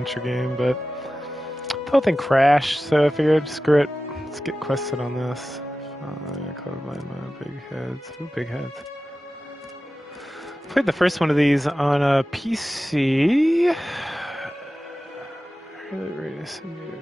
adventure game, but the whole thing crashed, so I figured, screw it. Let's get quested on this. Colorblind mode, big heads. Ooh, big heads. Played the first one of these on a PC. Really radio simulators.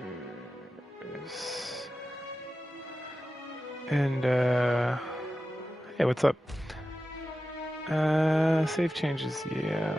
And, hey, what's up? Save changes, yeah.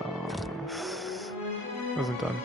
Wasn't done.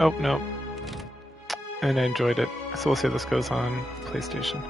Oh, no. And I enjoyed it. So we'll see how this goes on PlayStation.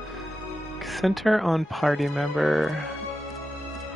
Center on party member.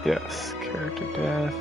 Yes. Character death.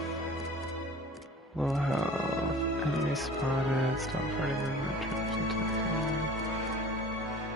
Low health. Enemy spotted. Stop party member.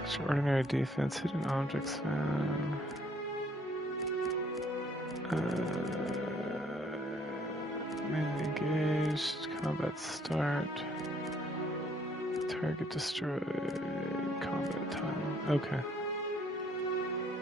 Extraordinary defense. Hidden objects found. Man engaged. Combat start. Target destroyed. Combat time. Okay.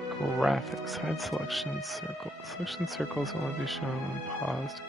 Graphics. Hide selection circle. Selection circles will only be shown when paused.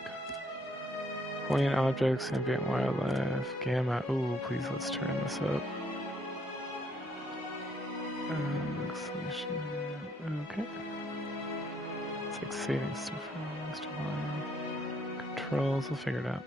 Poignant objects, ambient wildlife, gamma. Ooh, please let's turn this up. Okay. It's like saving stuff. Controls, we'll figure it out.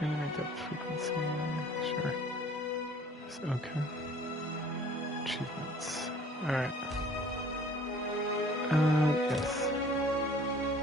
Enemy depth frequency. Sure. Okay. Achievements. Alright. Yes.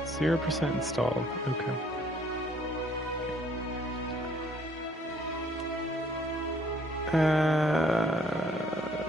0% installed. Okay.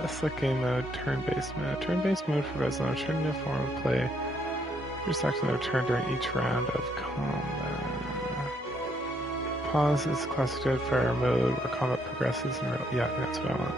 Select game mode, turn-based mode. Turn-based mode provides an alternative form of play. You're selecting their turn during each round of combat. Pause is classic Deadfire mode where combat progresses in real. Yeah, that's what I want.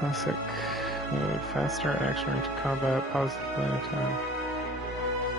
Classic mode, faster action-oriented combat. Pause the playing time.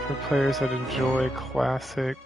For players that enjoy classic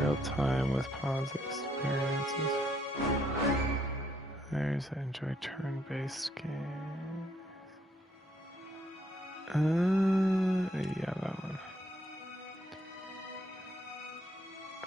real-time with pause experiences. Players that enjoy turn-based games. Yeah, that one.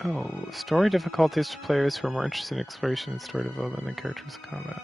Oh, story difficulties for players who are more interested in exploration and story development than characters in combat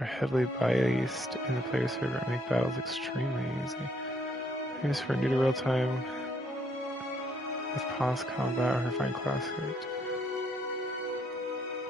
are heavily biased in the player's favor and make battles extremely easy. Players who are new to real time with pause combat or find classic.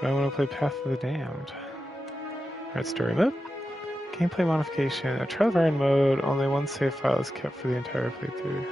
But I want to play Path of the Damned. Alright, story mode. Gameplay modification. A Trial of Iron mode, only one save file is kept for the entire playthrough.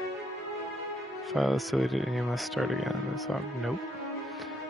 File is deleted and you must start again. Nope.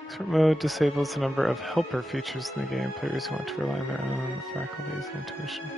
Expert mode disables the number of helper features in the game. Players who want to rely on their own faculties and intuition.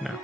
No.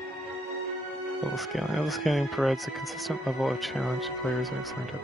Level scaling. Level scaling provides a consistent level of challenge to players and excellent up.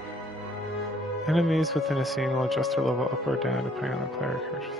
Enemies within a scene will adjust their level up or down depending on the player character's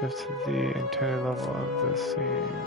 to the intended level of the scene.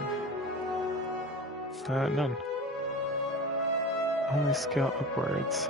None. Only scale upwards.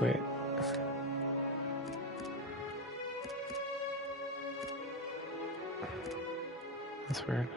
Wait. That's weird.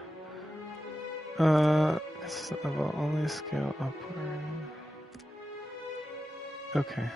This level only scale upward. Okay.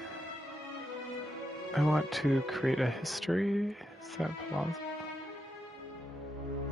I want to create a history. Is that plausible?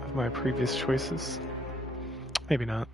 Of my previous choices? Maybe not.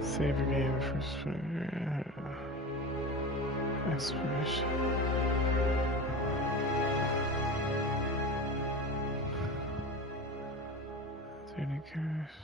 Save your game first. Exploration. Is there any characters?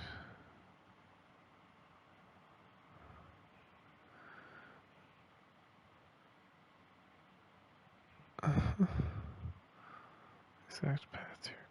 Exact path to your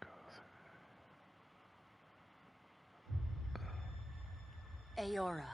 goals. Aora.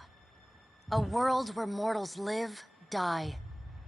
A world where mortals live, die,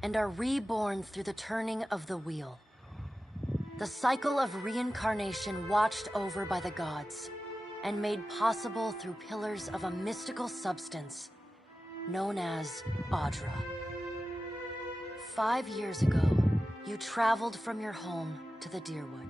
and are reborn through the turning of the wheel. The cycle of reincarnation watched over by the gods, and made possible through pillars of a mystical substance known as Audra. 5 years ago, you traveled from your home to the Deerwood,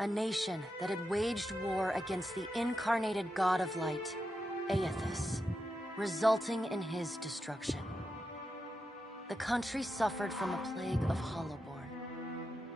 a nation that had waged war against the incarnated god of light, Aethys, resulting in his destruction. The country suffered from a plague of hollowborn,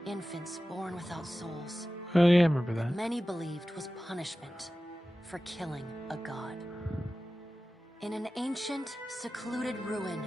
infants born without souls. Oh yeah, I remember that. Many believed was punishment for killing a god. In an ancient, secluded ruin,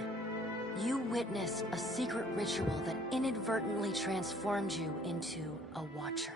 you witnessed a secret ritual that inadvertently transformed you into a watcher.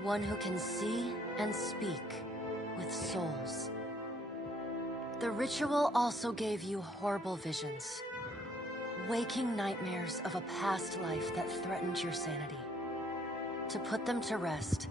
One who can see and speak with souls. The ritual also gave you horrible visions, waking nightmares of a past life that threatened your sanity. To put them to rest,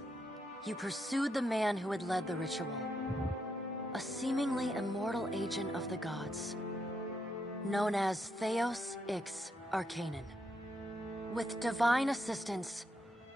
you pursued the man who had led the ritual, a seemingly immortal agent of the gods, known as Theos Ix Arcanon. With divine assistance,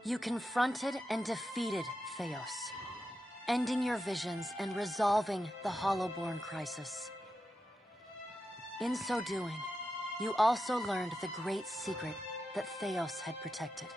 you confronted and defeated Theos, ending your visions and resolving the Hollowborn crisis. In so doing, you also learned the great secret that Theos had protected.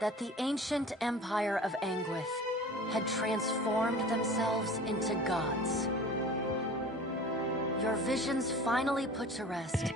That the ancient empire of Anguith had transformed themselves into gods. Your visions finally put to rest,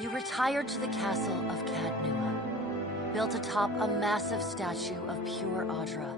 you retired to the castle of Cadnua, built atop a massive statue of pure Audra,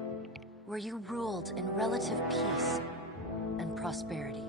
where you ruled in relative peace and prosperity.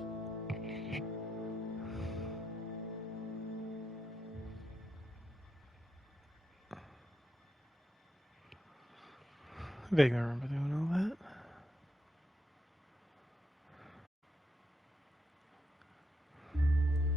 I vaguely remember doing all that.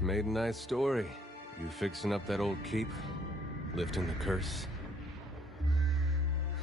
Made a nice story. You fixing up that old keep? Lifting the curse?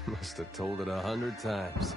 Must have told it 100 times.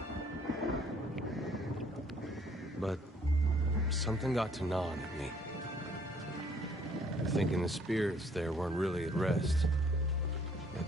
But something got to gnawing at me. Thinking the spirits there weren't really at rest. But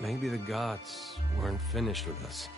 maybe the gods weren't finished with us.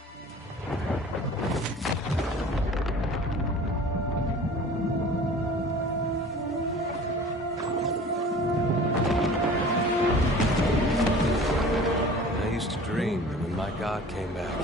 I used to dream that when my god came back,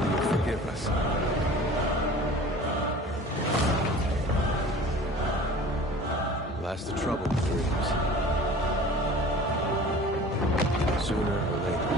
he would forgive us. Last the trouble with dreams. Sooner or later,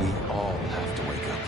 we all have to wake up.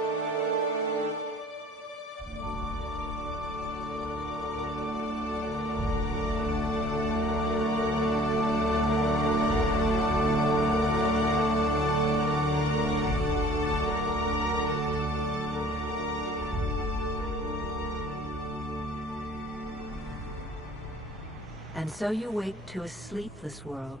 And so you wake to a sleepless world,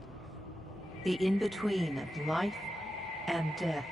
the in-between of life and death.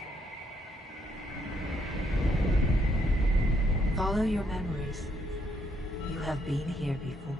Follow your memories. You have been here before.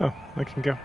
Oh, I can go.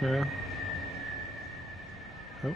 Yeah. Oh.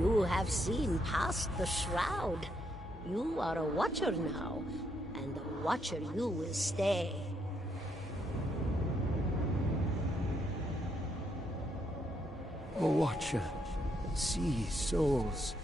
You have seen past the shroud. You are a watcher now, and a watcher you will stay. A watcher sees souls,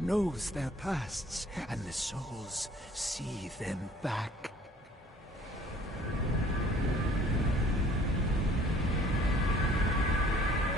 knows their pasts, and the souls see them back.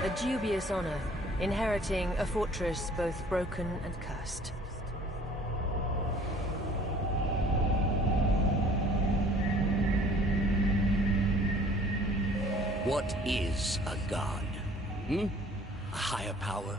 A dubious honor, inheriting a fortress both broken and cursed. What is a god? A higher power?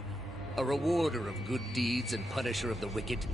A rewarder of good deeds and punisher of the wicked?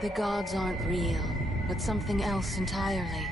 The gods aren't real, but something else entirely.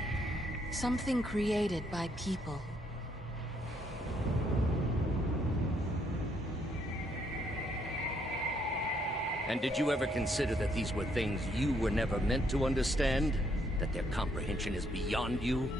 Something created by people. And did you ever consider that these were things you were never meant to understand? That their comprehension is beyond you?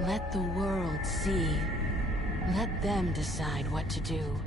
Let the world see. Let them decide what to do.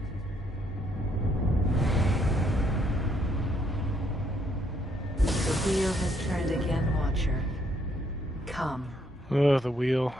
The wheel has turned again, Watcher. Come. Oh, the wheel.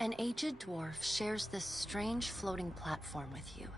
An aged dwarf shares this strange floating platform with you.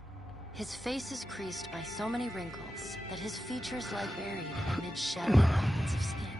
His face is creased by so many wrinkles that his features lie buried amid shadowy pockets of skin.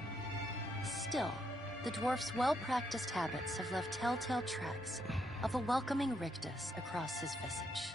Still, the dwarf's well-practiced habits have left telltale tracks of a welcoming rictus across his visage.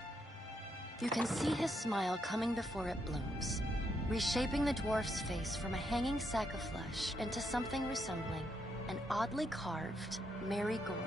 You can see his smile coming before it blooms, reshaping the dwarf's face from a hanging sack of flesh into something resembling an oddly carved, merry gourd,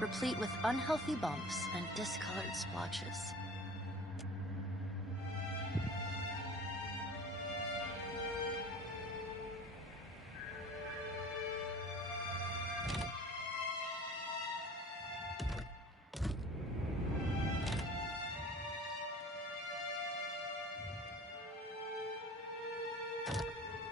replete with unhealthy bumps and discolored splotches.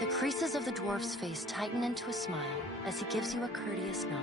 The creases of the dwarf's face tighten into a smile as he gives you a courteous nod.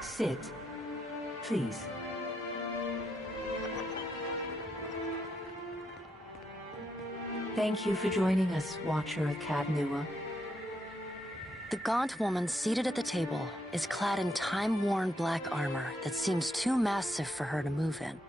Sit. Please. Thank you for joining us, Watcher of Cadnua. The gaunt woman seated at the table is clad in time-worn black armor that seems too massive for her to move in.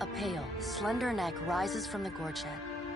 A pale, slender neck rises from the gorget,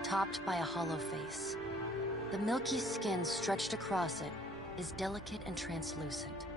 topped by a hollow face. The milky skin stretched across it is delicate and translucent,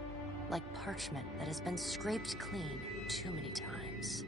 like parchment that has been scraped clean too many times.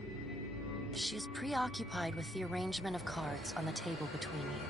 She is preoccupied with the arrangement of cards on the table between you.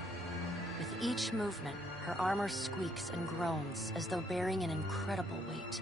With each movement, her armor squeaks and groans as though bearing an incredible weight.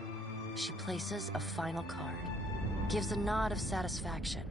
She places a final card, gives a nod of satisfaction,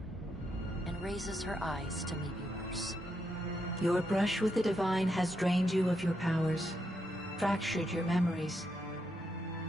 and raises her eyes to meet yours. Your brush with the divine has drained you of your powers, fractured your memories.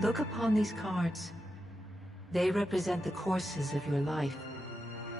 Look upon these cards. They represent the courses of your life.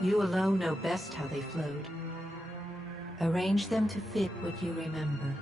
You alone know best how they flowed. Arrange them to fit what you remember.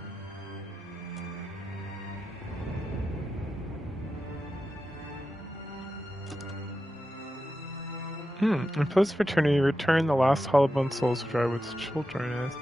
Impose fraternity, return the last hollowbone souls which are with children as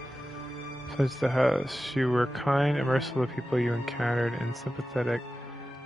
pledge the house. You were kind and merciful to people you encountered and sympathetic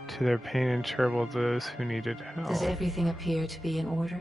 to their pain and trouble those who needed help. Does everything appear to be in order?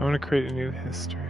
I want to create a new history.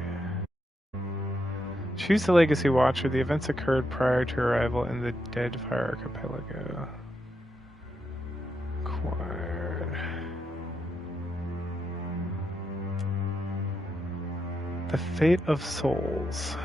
Choose the Legacy Watcher. The events occurred prior to arrival in the Deadfire archipelago. Acquired. The Fate of Souls.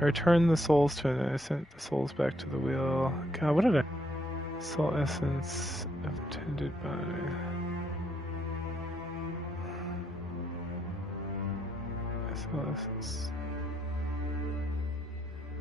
Return the souls to an innocent, the souls back to the wheel. God, what did I... Soul essence obtained by... Soul essence...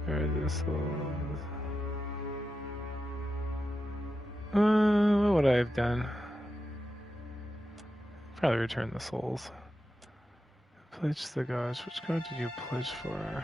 Where are the souls? What would I have done? Probably return the souls. Pledge the gods. Which god did you pledge for?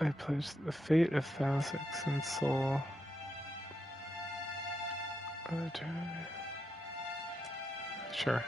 I pledged the fate of Thasix and soul. Sure.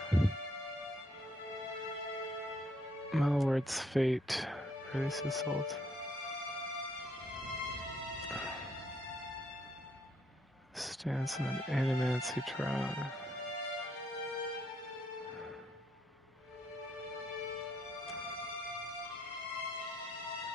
Malward's fate. Release assault. Stance on Animancy Tron.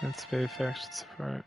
That's Bay faction support.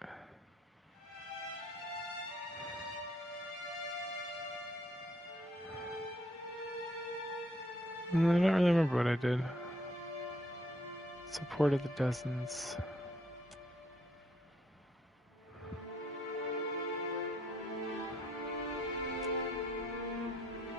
I don't really remember what I did. Supported the dozens.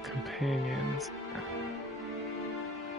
Companions.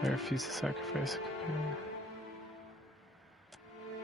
I refuse to sacrifice a companion.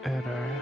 Edar.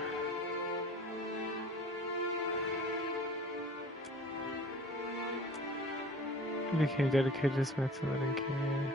He became dedicated to Smith and letting King.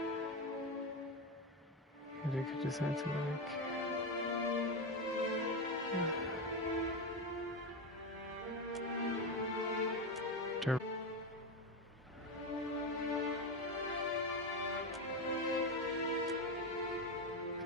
He dedicated to Smith and letting King.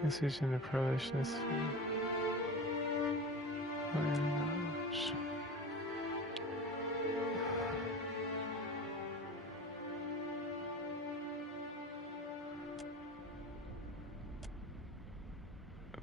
Constitution of prohibitionist knowledge.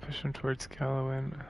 Push him towards Gallowin.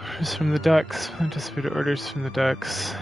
Orders from the decks. Anticipated orders from the decks.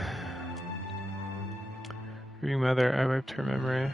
Reading Mother, I wiped her memory.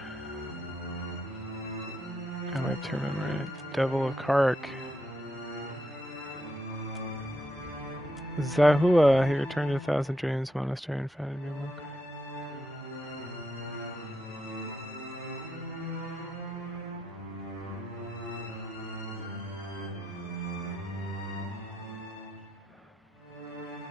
I wiped her memory. Devil of Kark. Zahua, he returned to 1,000 Dreams Monastery and found a new book.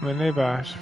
Manebash.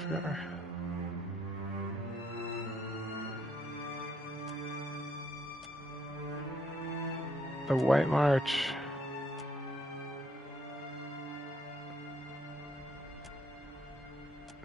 The White March.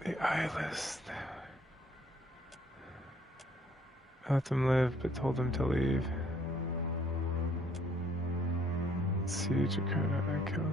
The Eyeless. I let them live, but told them to leave. Siege Dakota, I kill.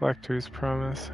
Lecter's Promise.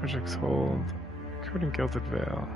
Project's Hold. Code and Gilded Veil.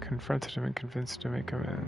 Confronted him and convinced him to make him in.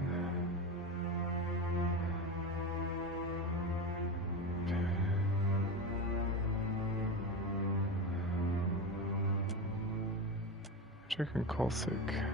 Check and Kolsik.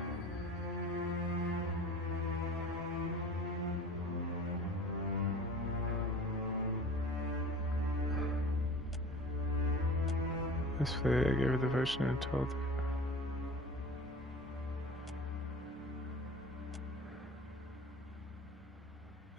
This way I gave her the potion and told her.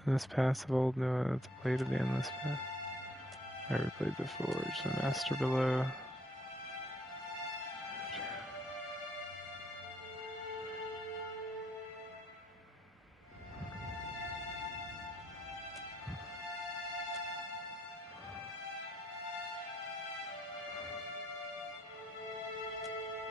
In this path of old Noah, the blade of the endless path. I replayed the forge, the master below.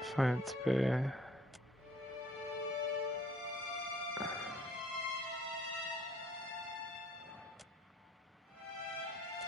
Defiance Bay.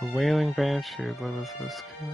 The Wailing Banshee of Lilith's King.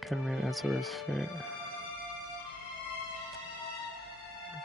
Kenman Azor's Fate.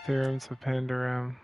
Theorems of Pandaram.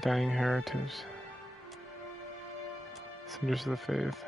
Dying Heritage. Cinders of the Faith.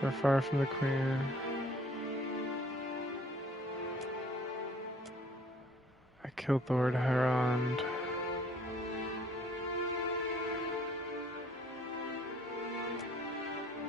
We're far from the Queen. I killed Lord Harond.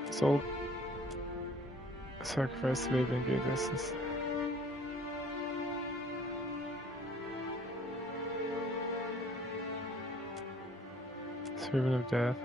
Sold. Sacrificed the baby and gave this instead. Servant of Death.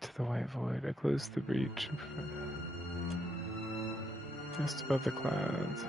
To the White Void. I closed the breach. Just above the clouds.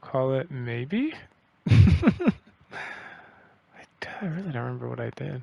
Call it maybe? I really don't remember what I did.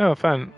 Oh, fun.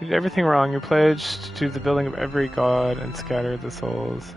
You did everything wrong. You pledged to the building of every god and scattered the souls.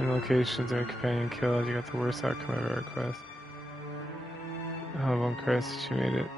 In locations and companion killed, you got the worst outcome of our request. Oh, one Christ, you made it.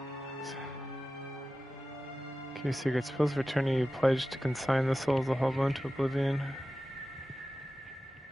Key secret. Suppose for eternity you pledged to consign the souls of Hellbone to oblivion.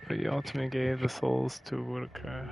But you ultimately gave the souls to Woodaka.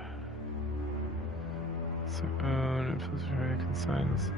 So, and suppose for eternity consigns.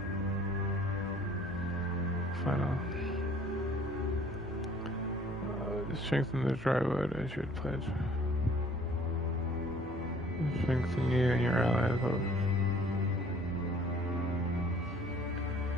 Final. Strengthen the dry wood as you had pledged. Strengthen you and your allies both.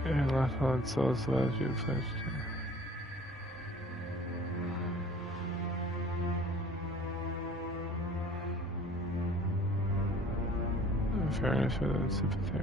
And last one souls as you had pledged. Fairness with and sympathy.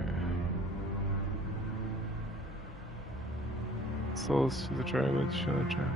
Souls to the dry wood shall return.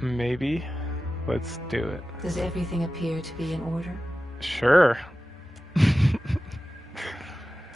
Maybe. Let's do it. Does everything appear to be in order? Sure.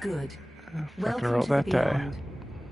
Good. Welcome Welcome to to the that die. Beyond.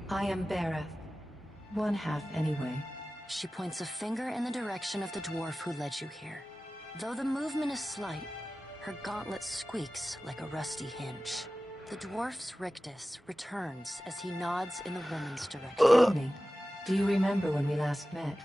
I am Bareth. One half, anyway. She points a finger in the direction of the dwarf who led you here. Though the movement is slight, her gauntlet squeaks like a rusty hinge. The dwarf's rictus returns as he nods in the woman's direction. Tell me, do you remember when we last met?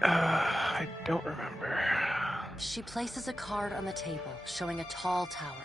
I don't remember. She places a card on the table, showing a tall tower.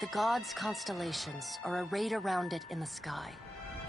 The gods' constellations are arrayed around it in the sky.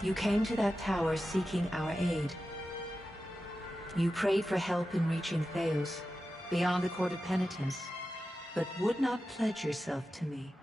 You came to that tower seeking our aid. You prayed for help in reaching Theos, beyond the Court of Penitence, but would not pledge yourself to me.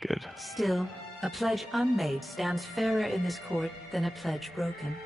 Good. Still, a pledge unmade stands fairer in this court than a pledge broken.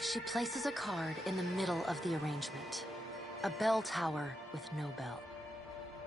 She places a card in the middle of the arrangement. A bell tower with no bell.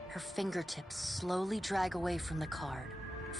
Her fingertips slowly drag away from the card,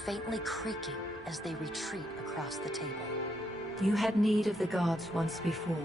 faintly creaking as they retreat across the table. You had need of the gods once before.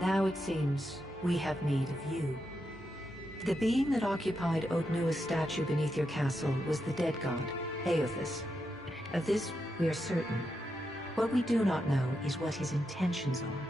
Now it seems we have need of you. The being that occupied Odnua's statue beneath your castle was the dead god, Aothus. Of this we are certain. What we do not know is what his intentions are.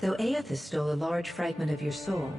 Though Aothus stole a large fragment of your soul,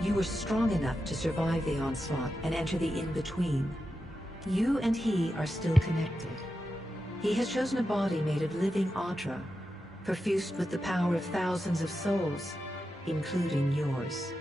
you were strong enough to survive the onslaught and enter the in-between. You and he are still connected. He has chosen a body made of living Audra, perfused with the power of thousands of souls, including yours.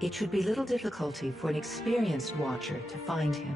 It should be little difficulty for an experienced watcher to find him.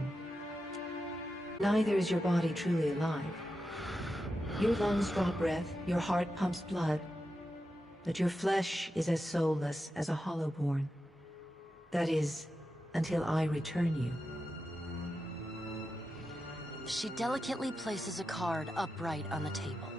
Neither is your body truly alive. Your lungs draw breath, your heart pumps blood, but your flesh is as soulless as a hollowborn. That is, until I return you. She delicately places a card upright on the table.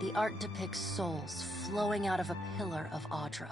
The art depicts souls flowing out of a pillar of Audra.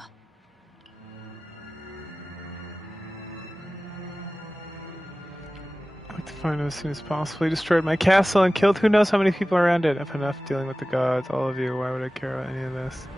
I'd like to find him as soon as possible. He destroyed my castle and killed who knows how many people around it. I've enough dealing with the gods, all of you. Why would I care about any of this?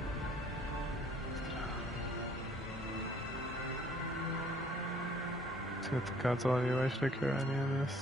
Dealing with the gods, all of you. Why should I care about any of this?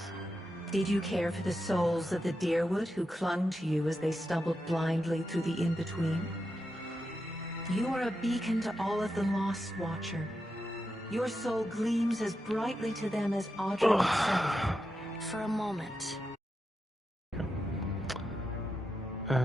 Did you care for the souls of the Deerwood who clung to you as they stumbled blindly through the in-between? You are a beacon to all of the lost, Watcher. Your soul gleams as brightly to them as Audra itself. For a moment.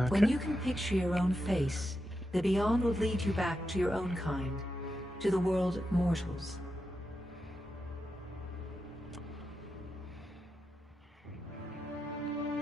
When you can picture your own face, the Beyond will lead you back to your own kind, to the world of mortals.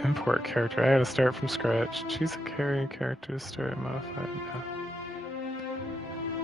Import character. I gotta start from scratch. Choose a carrying character to start modified. No.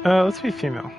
Let's be female.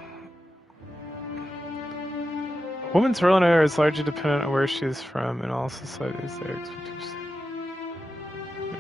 A woman's role in honor is largely dependent on where she is from. In all societies, their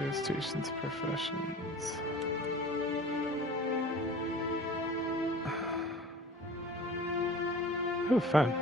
expectations, professions. Oh, fun.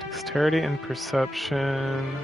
Dexterity and perception.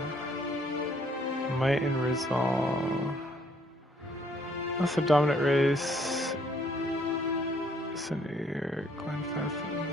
Might and resolve. That's a dominant race. Senator Glenfathan.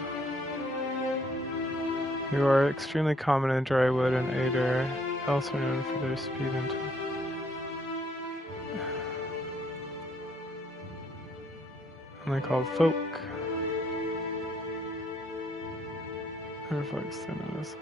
You are extremely common in dry wood and Ader, also known for their speed and only called folk. Reflects the nose.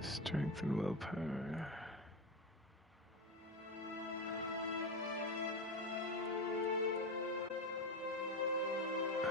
Strength and willpower.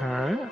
Alright.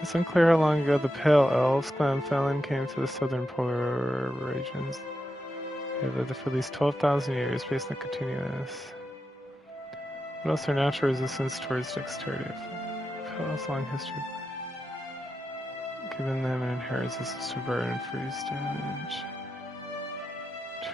It's unclear how long ago the Pale Elves, Glenfellyn, came to the southern polar regions. They lived for at least 12,000 years based on continuous. What else are natural resistance towards dexterity? Pale Elves' long history. Giving them an inherent resistance to burn and freeze damage.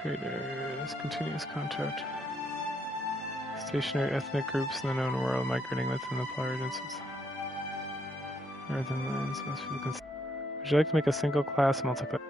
Traders, continuous contact. Stationary ethnic groups in the known world migrating within the polar regions. Northern lands must be considered. Would you like to make a single class multiplayer?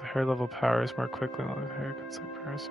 Higher level powers more quickly and higher concept powers.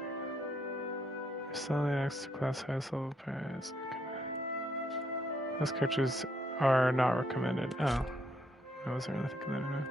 Slowly access to class highest level powers. Those characters are not recommended. Oh. I wasn't really thinking that enough.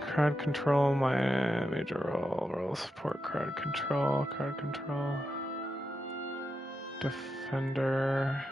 Crowd control, my major role. Role support, crowd control. Defender,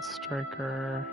striker.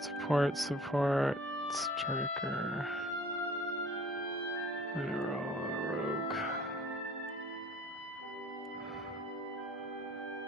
Support, striker. Major role, rogue.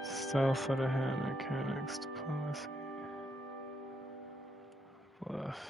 Stealth out of hand, mechanics, diplomacy. Bluff.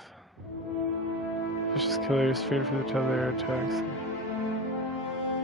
Vicious killers feared for the tail of their attacks.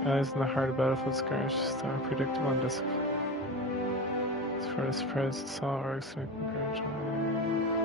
Allies in the heart of battlefield skirmish, still unpredictable and disciplined. As far as surprise, assault or accident congratulations.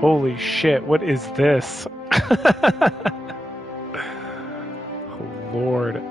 Holy shit, what is this? Oh, Lord.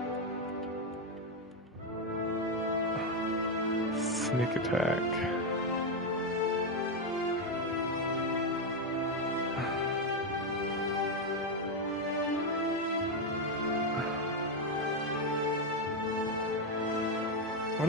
Sneak attack.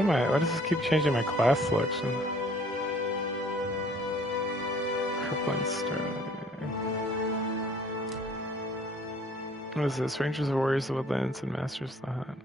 Why does this keep changing my class selection? Crippling strike. What is this? Rangers of Warriors of Woodlands and Masters of the Hunt.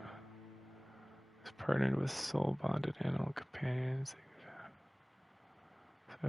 It's partnered with soul-bonded animal companions.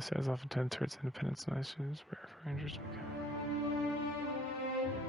So has often tend towards independence and nations, rare for Rangers to become.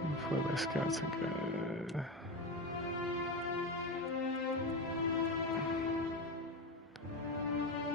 Employed by scouts and guides.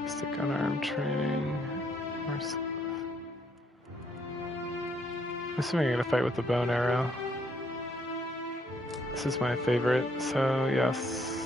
Stick unarmed training. I'm assuming I'm gonna fight with the bow and arrow. This is my favorite, so yes.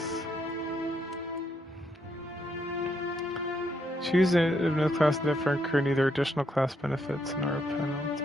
Choose no class different incur neither additional class benefits nor a penalty.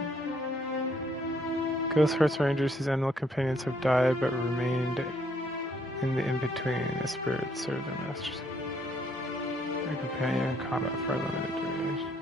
Ghost Horse Rangers whose animal companions have died but remained in the in-between as spirits serve their masters. Their companion in combat for a limited duration.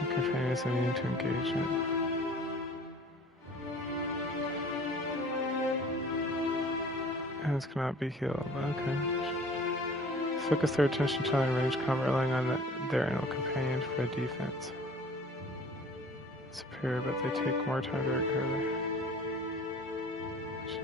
The companion is immune to engagement. Hands cannot be healed. Okay. Focus their attention to range combat, relying on their animal companion for a defense. Superior, but they take more time to recover.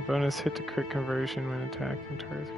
Bonus hit to crit conversion when attacking targets.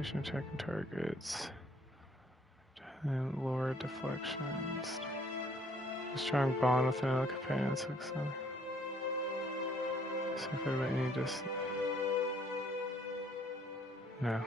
Attacking targets. And lower deflections. A strong bond with another companion. So if I need this. No.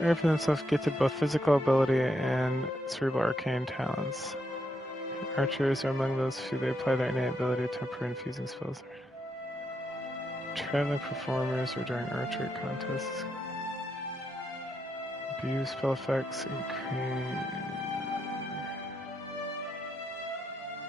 Rare for themselves gifted both physical ability and cerebral arcane talents. Archers are among those who they apply their innate ability to improve infusing spells. Traveling performers or during archery contests. Imbue spell effects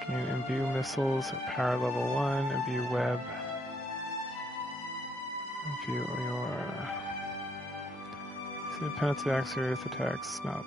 gain imbue missiles at power level 1, imbue web. Imbue your see the penalty acts with attacks, not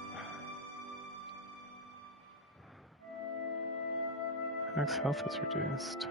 max health is reduced.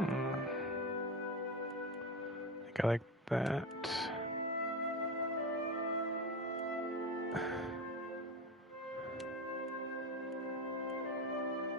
I think I like that.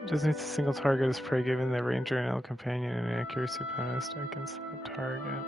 Designates a single target as prey, giving the ranger and elk companion an accuracy bonus against that target.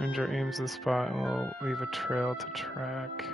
Ranger aims the spot and will leave a trail to track.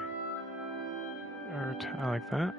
I like that.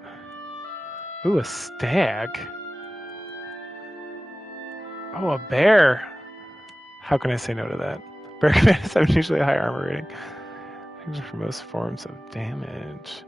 Ooh, a stag. Oh, a bear. How can I say no to that? Bear commanders have usually a high armor rating. Rangers for most forms of damage.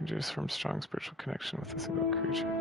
Rangers form strong spiritual connection with a single creature.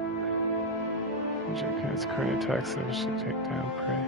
Ranger commits current attacks that should take down prey.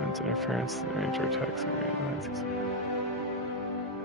Runs interference, the ranger attacks are randomized.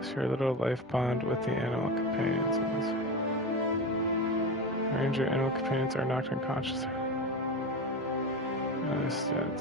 Share a little life bond with the animal companions. Ranger animal companions are knocked unconscious.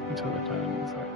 Until they're done. It's like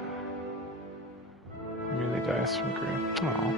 immediately dies from grief. Aww.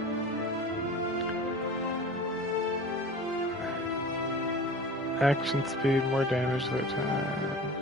Action speed, more damage to their time.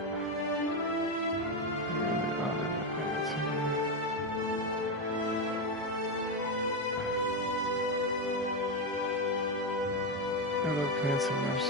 I love commands so much.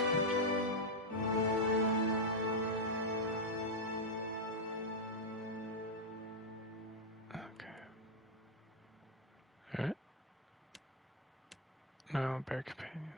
Alright. Now, bear companion.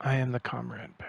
I am the comrade bear.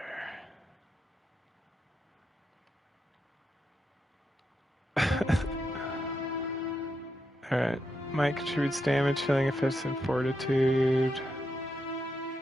Alright. Might contributes damage, healing effects, and fortitude.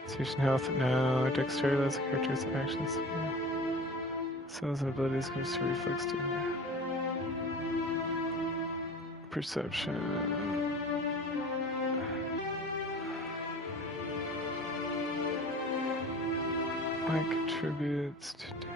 Concentration health, no. Dexterity allows the character's actions. Yeah. Skills and abilities gives to reflex to perception. Might contributes to damage.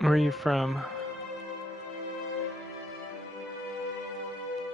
Where are you from?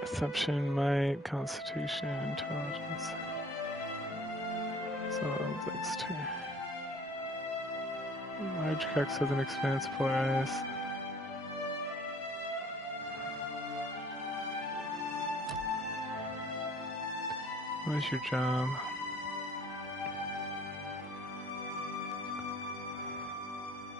Perception, might, constitution, intelligence. So that looks too. Large cracks with an expanse polarized. What's your job?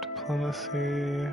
Diplomacy.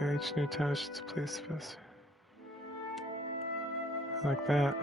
Each new town should place best. I like that.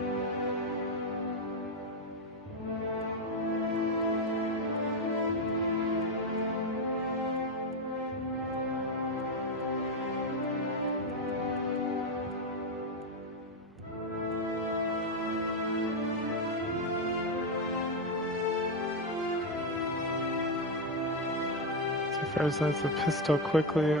Frozen's a pistol quickly.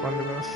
Blunderbuss.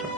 Shot.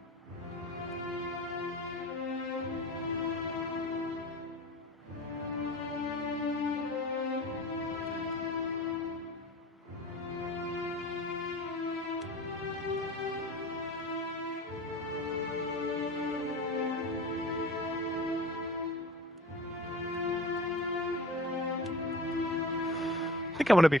I think I'm gonna be.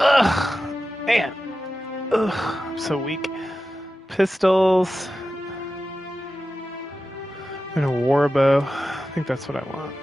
Ugh! Man! Ugh! I'm so weak. Pistols. And a warbow. I think that's what I want.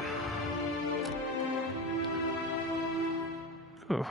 Ooh.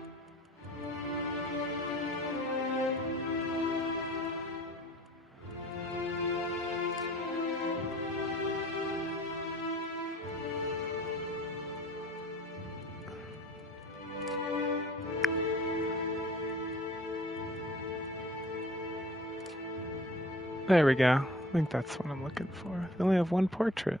There we go. I think that's what I'm looking for. They only have one portrait.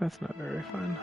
That's not very fun.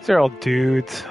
These are all dudes.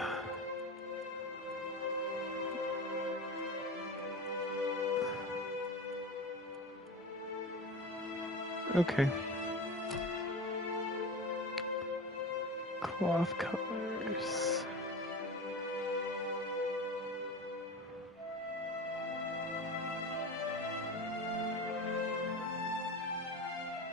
Okay. Cloth colors.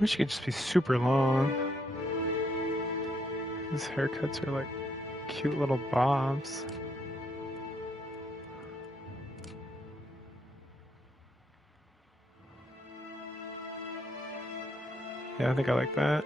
wish you could just be super long. These haircuts are like cute little bobs. Yeah, I think I like that.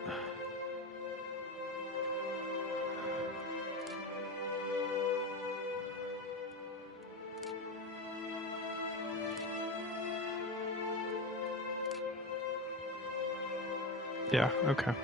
Yeah, okay.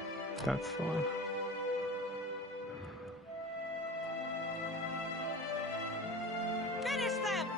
That's the one. Finish them!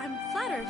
I'm flattered.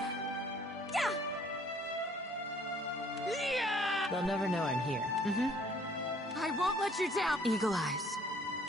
They'll never know I'm here. I won't let you down. Eagle eyes.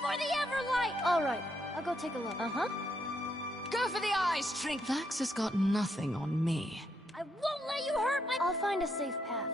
For the Everlight! Alright, I'll go take a look. Go for the eyes, Shrink. Vax has got nothing on me. I won't let you hurt my— I'll find a safe path.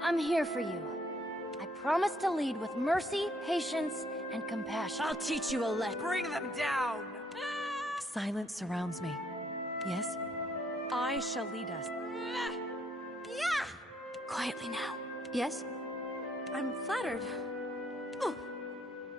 I'm here for you. I promise to lead with mercy, patience, and compassion. I'll teach you a lesson. Bring them down! Silence surrounds me. Yes? I shall lead us. Quietly now. Yes? I'm flattered.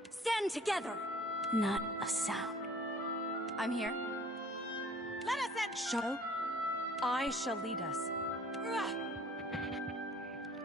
Stand together! Not a sound. I'm here. Let us end! Show. I shall lead us.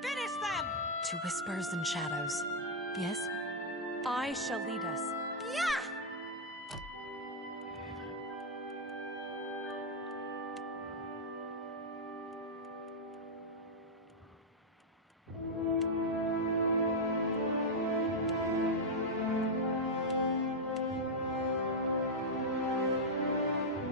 Finish them! To whispers and shadows. Yes? I shall lead us.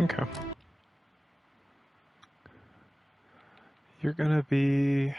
Okay. You're gonna be...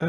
It's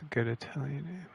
a good Italian name.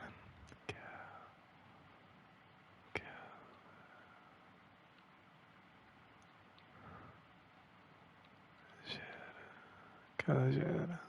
Calagera.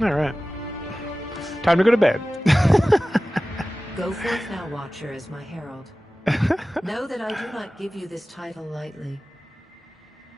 All right. Time to go to bed. Go forth now, Watcher, as my herald. Know that I do not give you this title lightly.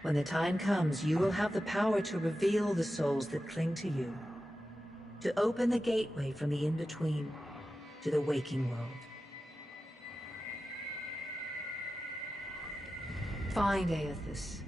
When the time comes, you will have the power to reveal the souls that cling to you, to open the gateway from the in-between to the waking world. Find Aethys.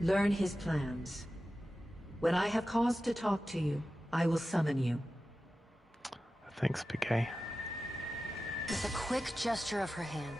Learn his plans. When I have cause to talk to you, I will summon you. Thanks, PK. With a quick gesture of her hand,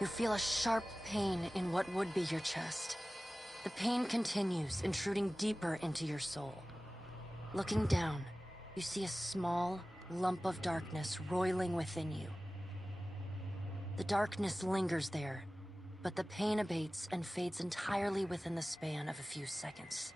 you feel a sharp pain in what would be your chest. The pain continues, intruding deeper into your soul. Looking down, you see a small lump of darkness roiling within you. The darkness lingers there, but the pain abates and fades entirely within the span of a few seconds.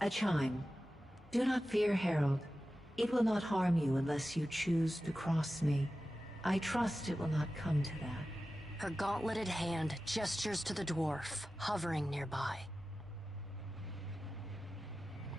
A chime. Do not fear, Herald. It will not harm you unless you choose to cross me. I trust it will not come to that. Her gauntleted hand gestures to the dwarf, hovering nearby.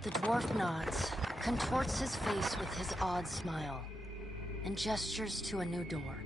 The dwarf nods, contorts his face with his odd smile, and gestures to a new door.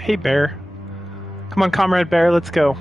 Hey, Bear. Come on, Comrade Bear, let's go.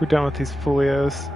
We're done with these folios.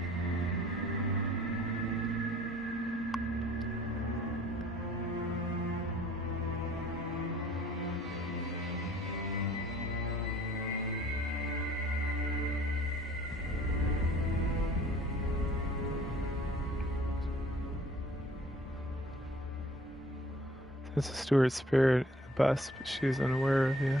There's a steward spirit in the bus, but she is unaware of you.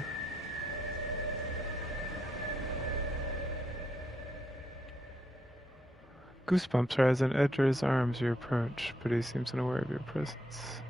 Goosebumps rise on Edgar's arms as you approach, but he seems unaware of your presence.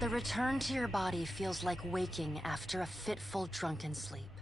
The return to your body feels like waking after a fitful drunken sleep.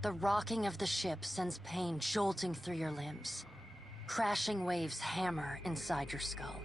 The rocking of the ship sends pain jolting through your limbs. Crashing waves hammer inside your skull.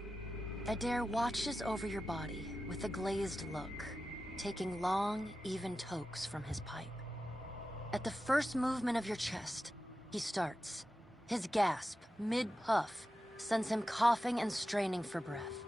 Adair watches over your body with a glazed look, taking long, even tokes from his pipe. At the first movement of your chest, he starts. His gasp, mid-puff, sends him coughing and straining for breath.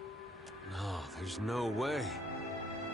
No, there's no way.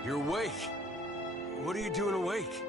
You're awake. What are you doing awake?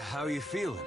How are you feeling?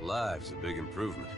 Alive's a big improvement.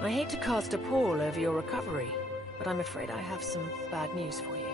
I hate to cast a pall over your recovery, but I'm afraid I have some bad news for you.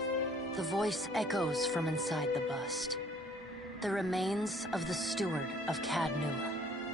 The voice echoes from inside the bust. The remains of the steward of Cad Nua.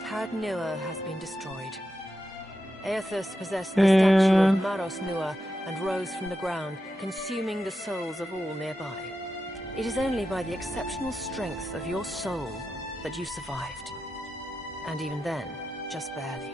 Cad Nua has been destroyed. Aethys possessed the statue of Maros Nua and rose from the ground, consuming the souls of all nearby. It is only by the exceptional strength of your soul that you survived. And even then, just barely.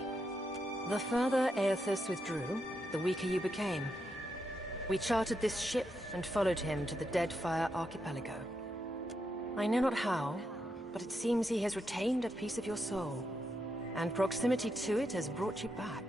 The further Aethys withdrew, the weaker you became. We chartered this ship and followed him to the Deadfire archipelago. I know not how, but it seems he has retained a piece of your soul, and proximity to it has brought you back.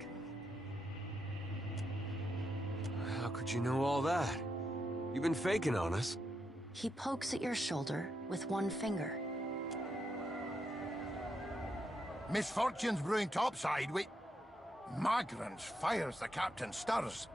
How could you know all that? You've been faking on us. He pokes at your shoulder with one finger. Misfortune's brewing topside. Magrans fires the captain stirs.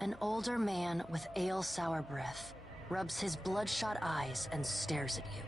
An older man with ale-sour breath rubs his bloodshot eyes and stares at you.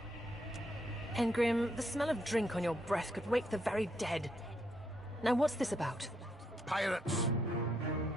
Engrim, the smell of drink on your breath could wake the very dead. Now what's this about? Pirates.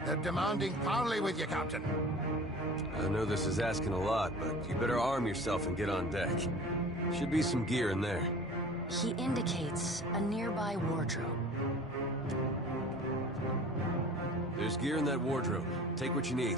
They're demanding parley with you, Captain. I know this is asking a lot, but you better arm yourself and get on deck. Should be some gear in there. He indicates a nearby wardrobe. There's gear in that wardrobe. Take what you need.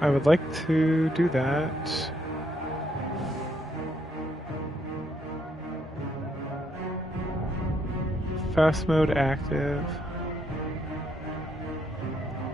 I would like to do that. Fast mode active.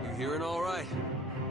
You hearing all right?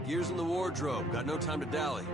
Gear's in the wardrobe. Got no time to dally.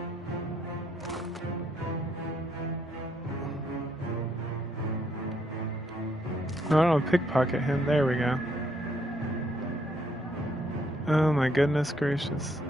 No, I don't pickpocket him. There we go. Oh my goodness gracious.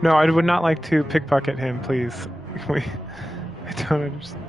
No, I would not like to pickpocket him, please. I don't understand.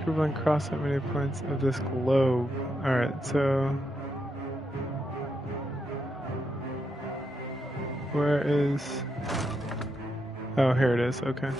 Equivalent cross at many points of this globe. Alright, so... where is... oh, here it is, okay.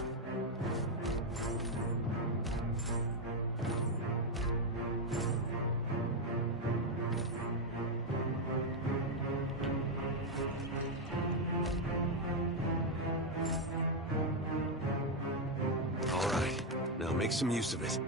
make some use of it.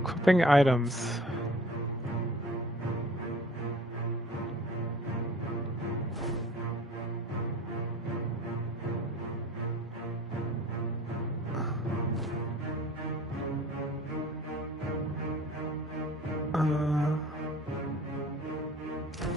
Equipping items.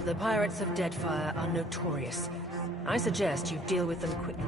The pirates of Deadfire are notorious. I suggest you deal with them quickly.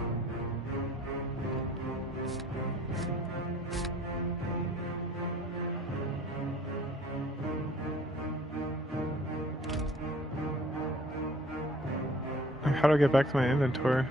How do I get back to my inventory?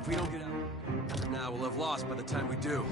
If we don't get out now, we'll have lost by the time we do.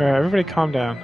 Alright, everybody calm down.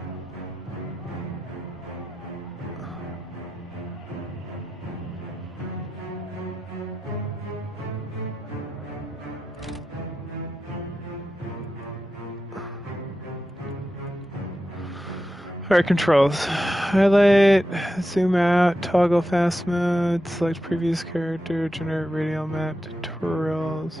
Alright, controls. Highlight, zoom out, toggle fast mode, select previous character, generate radial map, tutorials,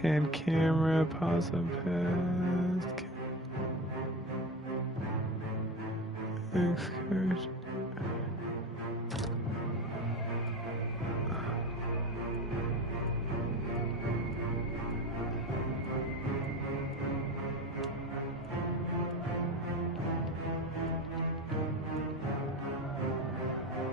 pan camera, pause and pass. Excursion.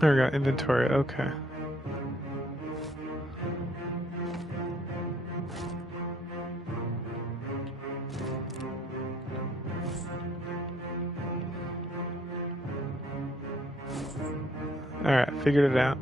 There we go, inventory, okay. Alright, figured it out.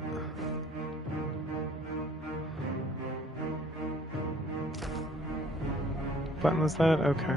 Button was that? Okay.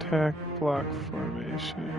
Attack, block, formation.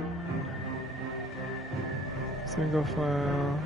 Single file.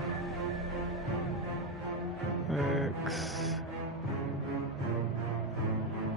X.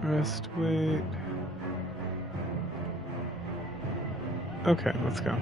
Rest wait. Okay, let's go.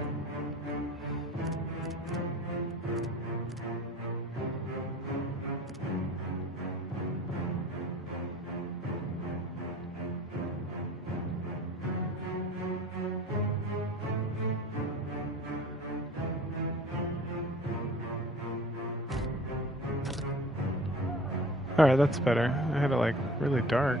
Alright, that's better. I had it like really dark.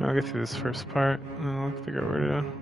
I'll get through this first part and then I'll figure out where to go.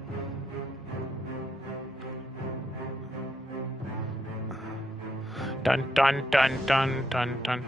Dun dun dun dun dun dun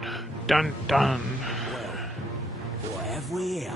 dun dun. Well, what have we here?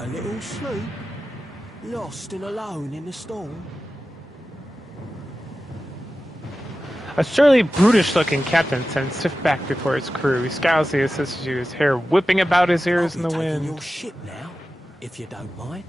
A little sloop? Lost and alone in the storm? A surly, brutish-looking captain sent stiff back before his crew. He scowls the assistant to his hair whipping about his ears in the wind. Your ship now, if you don't mind,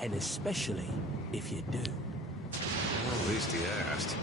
and especially if you do. Well, at least he asked.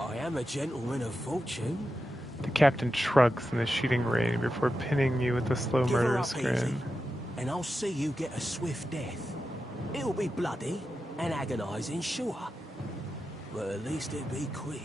I am a gentleman of fortune. The captain shrugs in the sheeting rain before pinning you with a slow, murderous grin. Easy, and I'll see you get a swift death. It'll be bloody and agonizing, sure, but at least it'll be quick.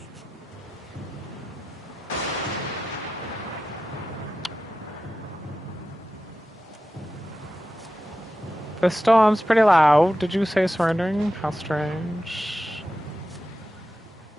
The storm's pretty loud. Did you say surrendering? How strange.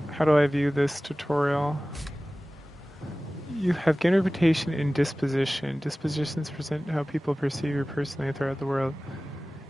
How do I view this tutorial? You have gained reputation in disposition. Dispositions present how people perceive you personally throughout the world.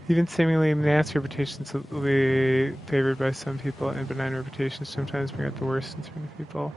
Even seemingly nasty reputations will be favored by some people, and benign reputations sometimes bring out the worst in certain people.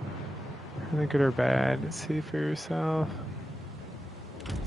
Really good or bad? See for yourself. And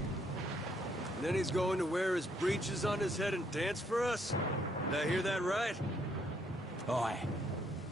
then he's going to wear his breeches on his head and dance for us? Did I hear that right? Aye,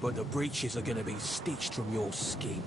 but the breeches are gonna be stitched from your skin.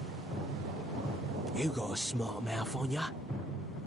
You got a smart mouth on ya.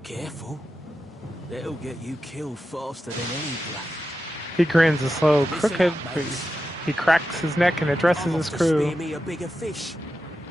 Careful. That'll get you killed faster than any blade. He grins a slow, crooked, he cracks his neck and addresses his crew. Spear me a bigger fish.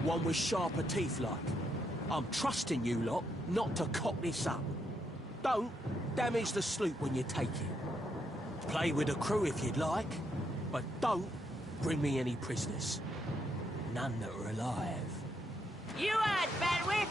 One with sharper teeth like. I'm trusting you lot not to cock this up. Don't damage the sloop when you take it. Play with the crew if you'd like, but don't bring me any prisoners. None that are alive. You heard, Benwith!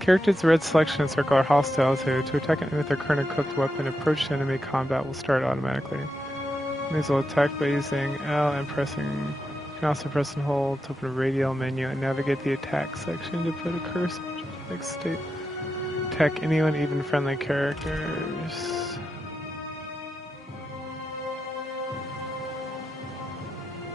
Characters red selection circle are hostile to attack enemy with their current equipped weapon. Approach to enemy combat will start automatically. Enemies will attack by using L and pressing. You can also press and hold to open a radial menu and navigate the attack section to put a cursor like state. Attack anyone, even friendly characters.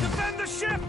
Defend the ship!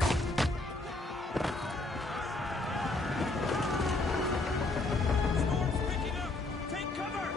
Take cover!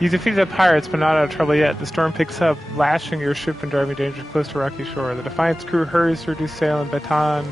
You defeated the pirates, but not out of trouble yet. The storm picks up, lashing your ship and driving danger close to rocky shore. The Defiant's crew hurries to reduce sail and baton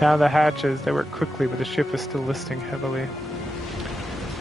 down the hatches. They work quickly, but the ship is still listing heavily.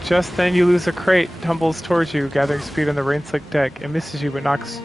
Just then you lose a crate, tumbles towards you, gathering speed on the rain-slick deck. It misses you, but knocks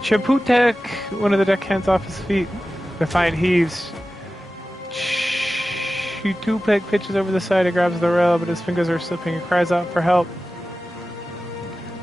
Chapultec, one of the deckhands, off his feet. Defiant heaves. Chapultec pitches over the side and grabs the rail, but his fingers are slipping and cries out for help.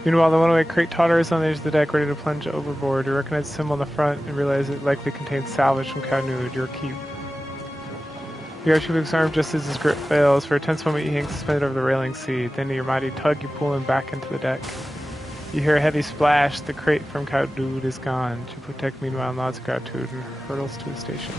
Meanwhile, the one-way crate totters on the edge of the deck, ready to plunge overboard. You recognize the symbol on the front and realize it likely contains salvage from Cownood, your keep. You grab Chapultec's arm just as his grip fails. For a tense moment, you hang suspended over the railing seat. Then, in your mighty tug, you pull him back into the deck. You hear a heavy splash. The crate from Cownood is gone. Chapultec, meanwhile, nods at Cownood and hurtles to the station.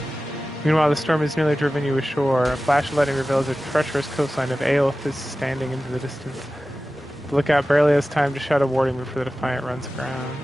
Meanwhile, the storm has nearly driven you ashore. A flash of lightning reveals a treacherous coastline of Aelfis standing into the distance. The lookout barely has time to shout a warning before the Defiant runs aground.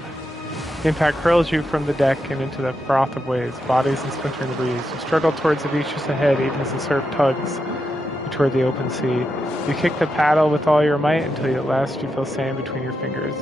The impact hurls you from the deck and into the froth of waves, bodies and splintering debris. You struggle towards the beach just ahead, even as the surf tugs you toward the open sea. You kick the paddle with all your might until at last you feel sand between your fingers.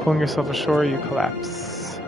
Pulling yourself ashore, you collapse.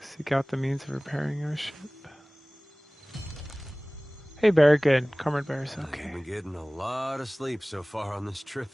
Seek out the means of repairing your ship. Hey, Bear, good. Comrade Bear's okay. You've been getting a lot of sleep so far on this trip.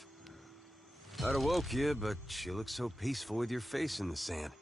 I'd have woke you, but you look so peaceful with your face in the sand.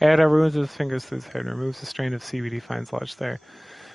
Ada ruins his fingers through his head and removes the strain of seaweed he finds lodged there.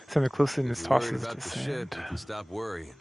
Something close in his tosses about to the sand. ship, you can stop worrying.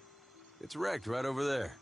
It's wrecked right over there.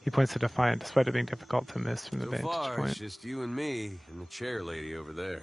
He points to Defiant, despite it being difficult to miss from the So vantage far, point. it's just you and me and the chair lady over there.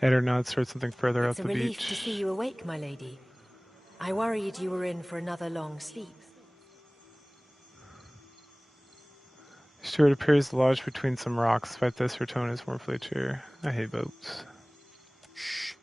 Eder nods towards something further up It's a the relief beach. to see you awake, my lady. I worried you were in for another long sleep. Stuart appears lodged between some rocks. Despite this, her tone is mournfully cheer. I hate boats. Shh.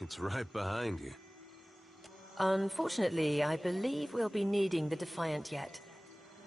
It's right behind you. Unfortunately, I believe we'll be needing the Defiant yet.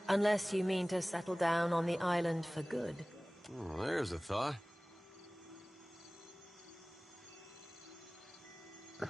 Unless you mean to settle down on the island for good. Oh, there's a thought. What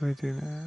do we do now?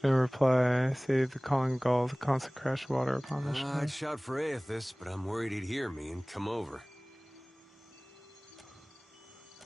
To no reply, save the calling gull, the constant crash of water upon the shore. I'd shout for Aethys, but I'm worried he'd hear me and come over.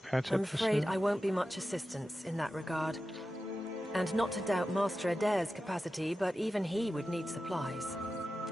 Patch I'm up the afraid ship. I won't be much assistance in that regard. And not to doubt Master Adair's capacity, but even he would need supplies.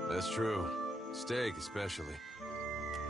That's true. Steak, especially.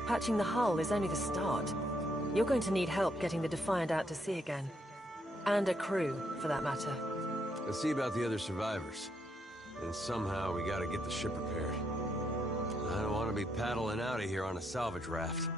Patching the hull is only the start. You're going to need help getting the Defiant out to sea again. And a crew, for that matter. Let's see about the other survivors. And somehow we gotta get the ship repaired. I don't want to be paddling out of here on a salvage raft.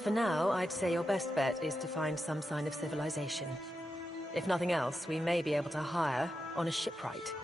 For now, I'd say your best bet is to find some sign of civilization. If nothing else, we may be able to hire on a shipwright.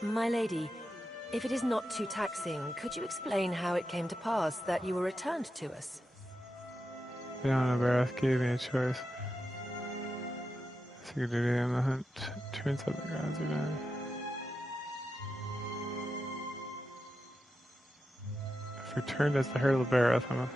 My lady, if it is not too taxing, could you explain how it came to pass that you were returned to us? Fiona Barath gave me a choice. Secret duty on the hunt. Turns out the grounds are done. I've returned as the Herald of Barath.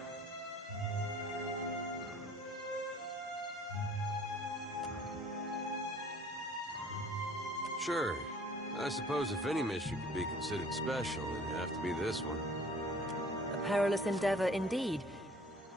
Sure. I suppose if any mission could be considered special, it'd have to be this one. A perilous endeavor indeed.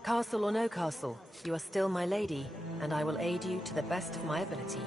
Castle or no castle, you are still my lady, and I will aid you to the best of my ability.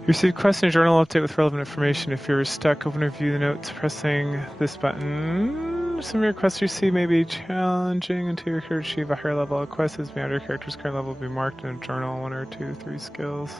You received quest and journal update with relevant information. If you're stuck, open or view the notes pressing this button. Some of your quests you see may be challenging until your character achieve a higher level of quests. As beyond your character's current level will be marked in a journal. 1 or 2, 3 skills.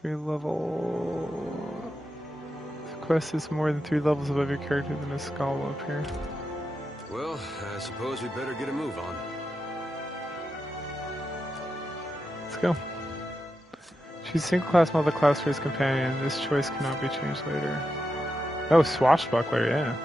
For your level. If the quest is more than 3 levels above your character, then a skull will appear. Well, I suppose we better get a move on. Let's go. Choose single class, multi class for his companion. This choice cannot be changed later. Oh, swashbuckler, yeah.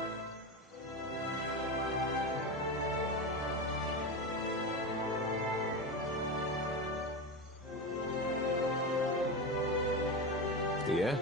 Yeah?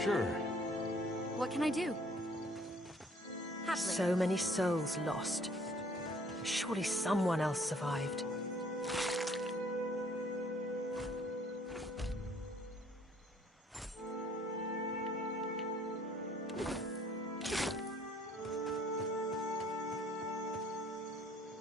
Sure. What can I do? So many souls lost. Surely someone else survived.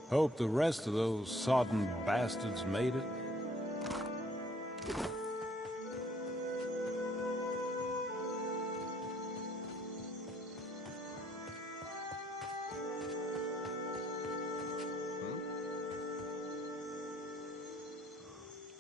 Hope the rest of those sodden bastards made it.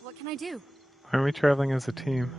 What can I do? Why are we traveling as a team?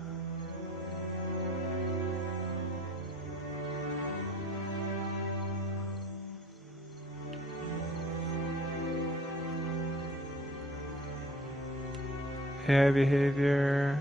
AI behavior.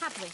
Happily.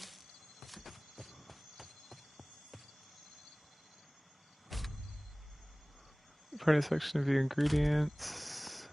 Part of section of view ingredients.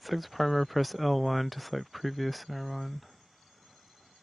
Select the primary, press L1 to select previous in R1.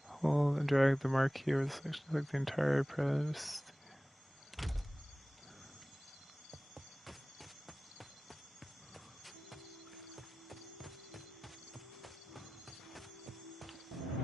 Hold and drag the marquee over the section, select the entire press.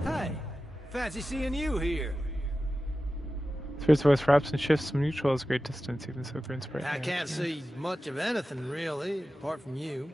Hey, fancy seeing you here. Spirits voice wraps and shifts from neutral as great distance, even so green sprite. I can't see much of anything, really, apart from you.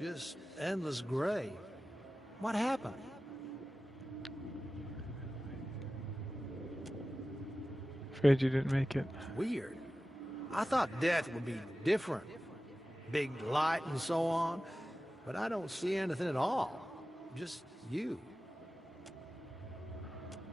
Just endless gray. What happened? Afraid you didn't make it. Weird. I thought death would be different. Big light and so on. But I don't see anything at all. Just you.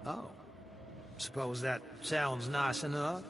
Oh. Suppose that sounds nice enough.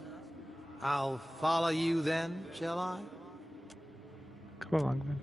I'll follow you then, shall I? Come along then.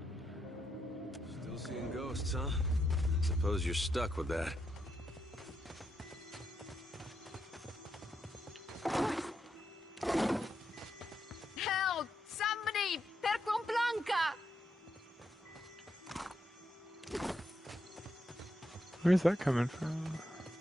Still seeing ghosts, huh? Suppose you're stuck with that. Help! Somebody! Per con Blanca! Where's that coming from?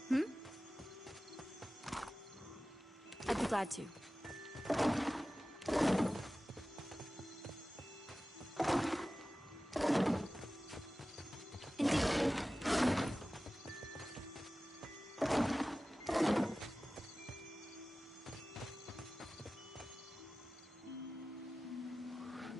Hmm? I'd be glad to.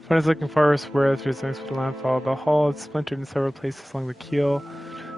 Fun is looking forward where through the next landfall. The hull is splintered in several places along the keel.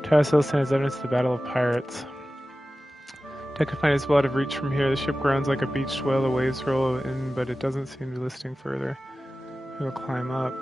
Terrace stands evidence of the Battle of Pirates. Deck can find is well out of reach from here. The ship grounds like a beached whale. The waves roll in, but it doesn't seem to be listing further. We'll climb up.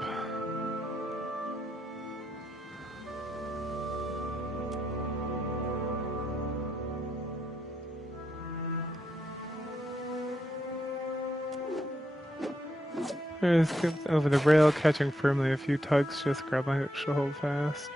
There's over the rail, catching firmly. A few tugs, just grab my hook, she'll hold fast.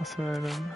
Awesome item.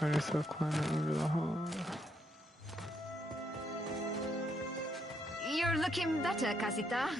Find yourself climbing over the hull. You're looking better, Casita.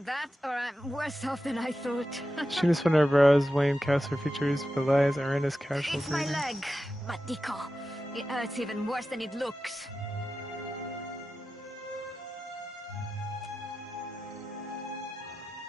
That, or I'm worse off than I thought. She just went over as Wayne casts her features, belies Arena's casual It's my breathing. leg, Matico. It hurts even worse than it looks.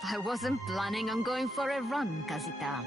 I wasn't planning on going for a run, Casita.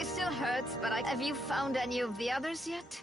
It still hurts, but have you found any of the others yet?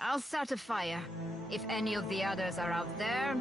I'll start a fire. If any of the others are out there...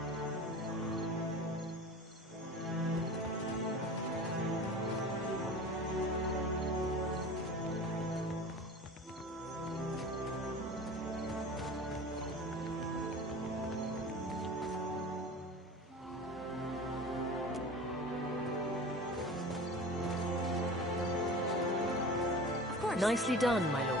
Nicely done, my lord.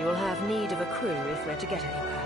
You will have need of a crew if we're to get anywhere.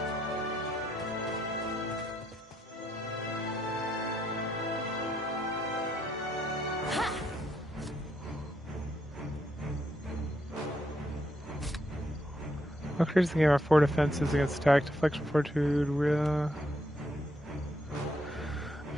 All creatures in the game have 4 defenses against attack, deflection, fortitude,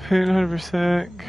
100%.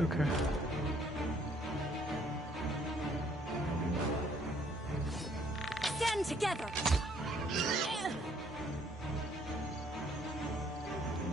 Okay. Together.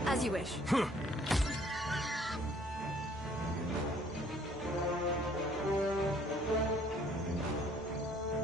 As you wish.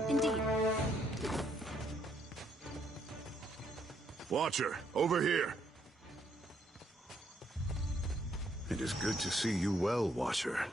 Indeed. Watcher, over here. It is good to see you well, Watcher.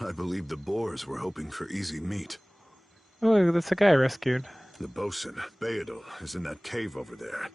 I believe the boars were hoping for easy meat. Oh, that's the guy I rescued. The bosun, Beadle, is in that cave over there.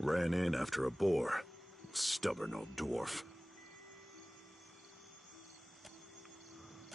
Ran in after a boar. Stubborn old dwarf.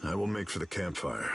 I will make for the campfire.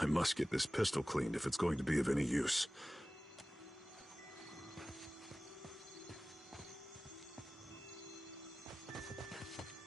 I must get this pistol cleaned if it's going to be of any use.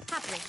Happily.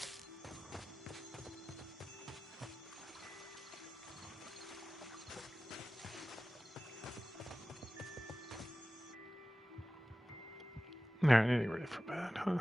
Alright, getting ready for bed, huh?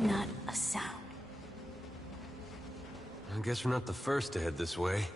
Not a sound. I guess we're not the first to head this way.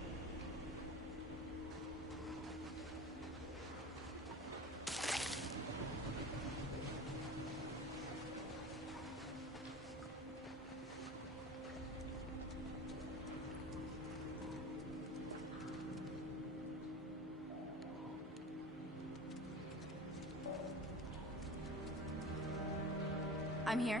I'm here.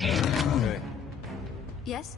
Okay. Yes?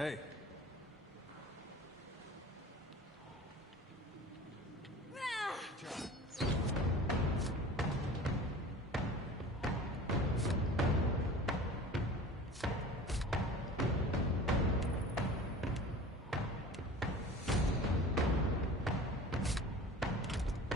Hey.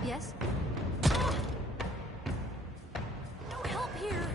Yes? No help here!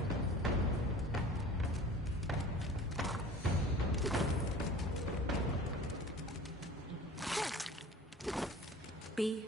B.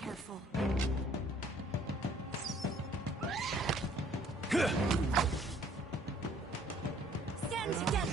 Careful. Stand together!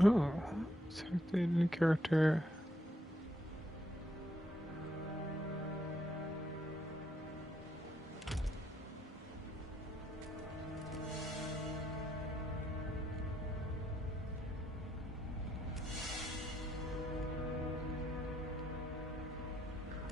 Oh, select the new character.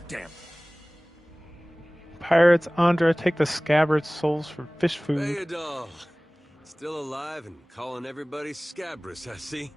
Damn. Pirates, Andra, take the scabbard's souls for fish food. Theodol! Still alive and calling everybody scabrous, I see.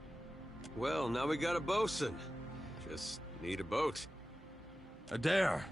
Well, now we got a bosun. Just need a boat. Adair.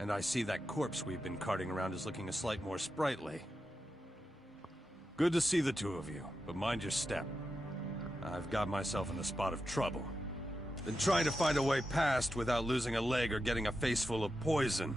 And I see that corpse we've been carting around is looking a slight more sprightly. Good to see the two of you, but mind your step. I've got myself in a spot of trouble. Been trying to find a way past without losing a leg or getting a face full of poison.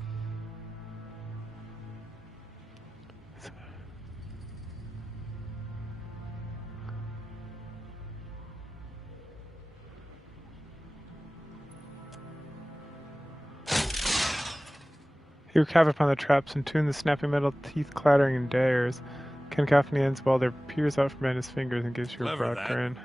He would cap upon the traps and tune the snapping metal teeth clattering in dares. Cacophony ends while there peers out from behind his fingers and gives you a Clever, broad that. grin.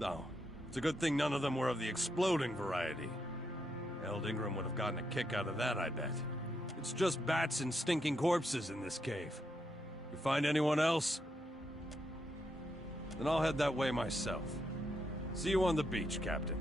Oh, it's a good thing none of them were of the exploding variety. Eld Ingram would have gotten a kick out of that, I bet. It's just bats and stinking corpses in this cave. You find anyone else? Then I'll head that way myself. See you on the beach, Captain.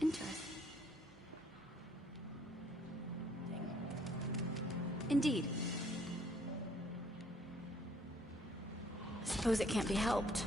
Interesting. Indeed. I suppose it can't be helped.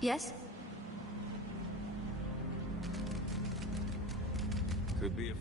Yes? Could be a...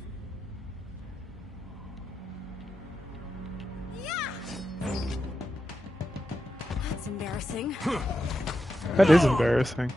That's embarrassing. That is embarrassing.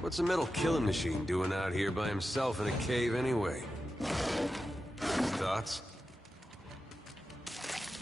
What's a metal killing machine doing out here by himself in a cave anyway? Thoughts?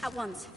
At once.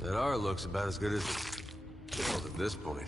That R looks about as good as it's well, at this point.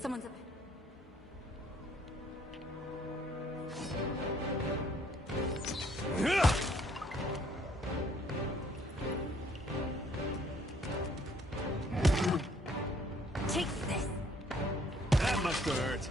Someone's up. Take this. That must have hurt.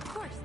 Of course.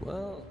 Well,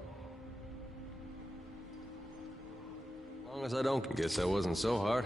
as I don't... Guess that wasn't so hard.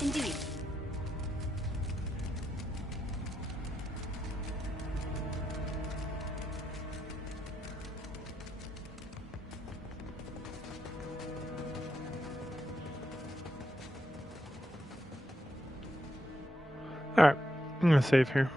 Indeed. Alright, I'm gonna save here.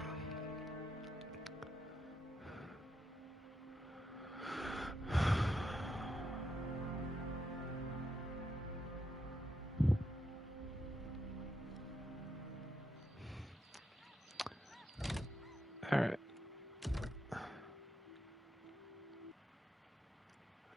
Alright.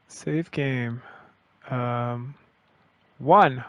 Save game. 1.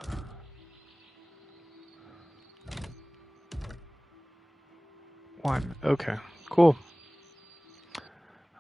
Okay, cool.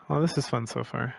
Well, this is fun so far.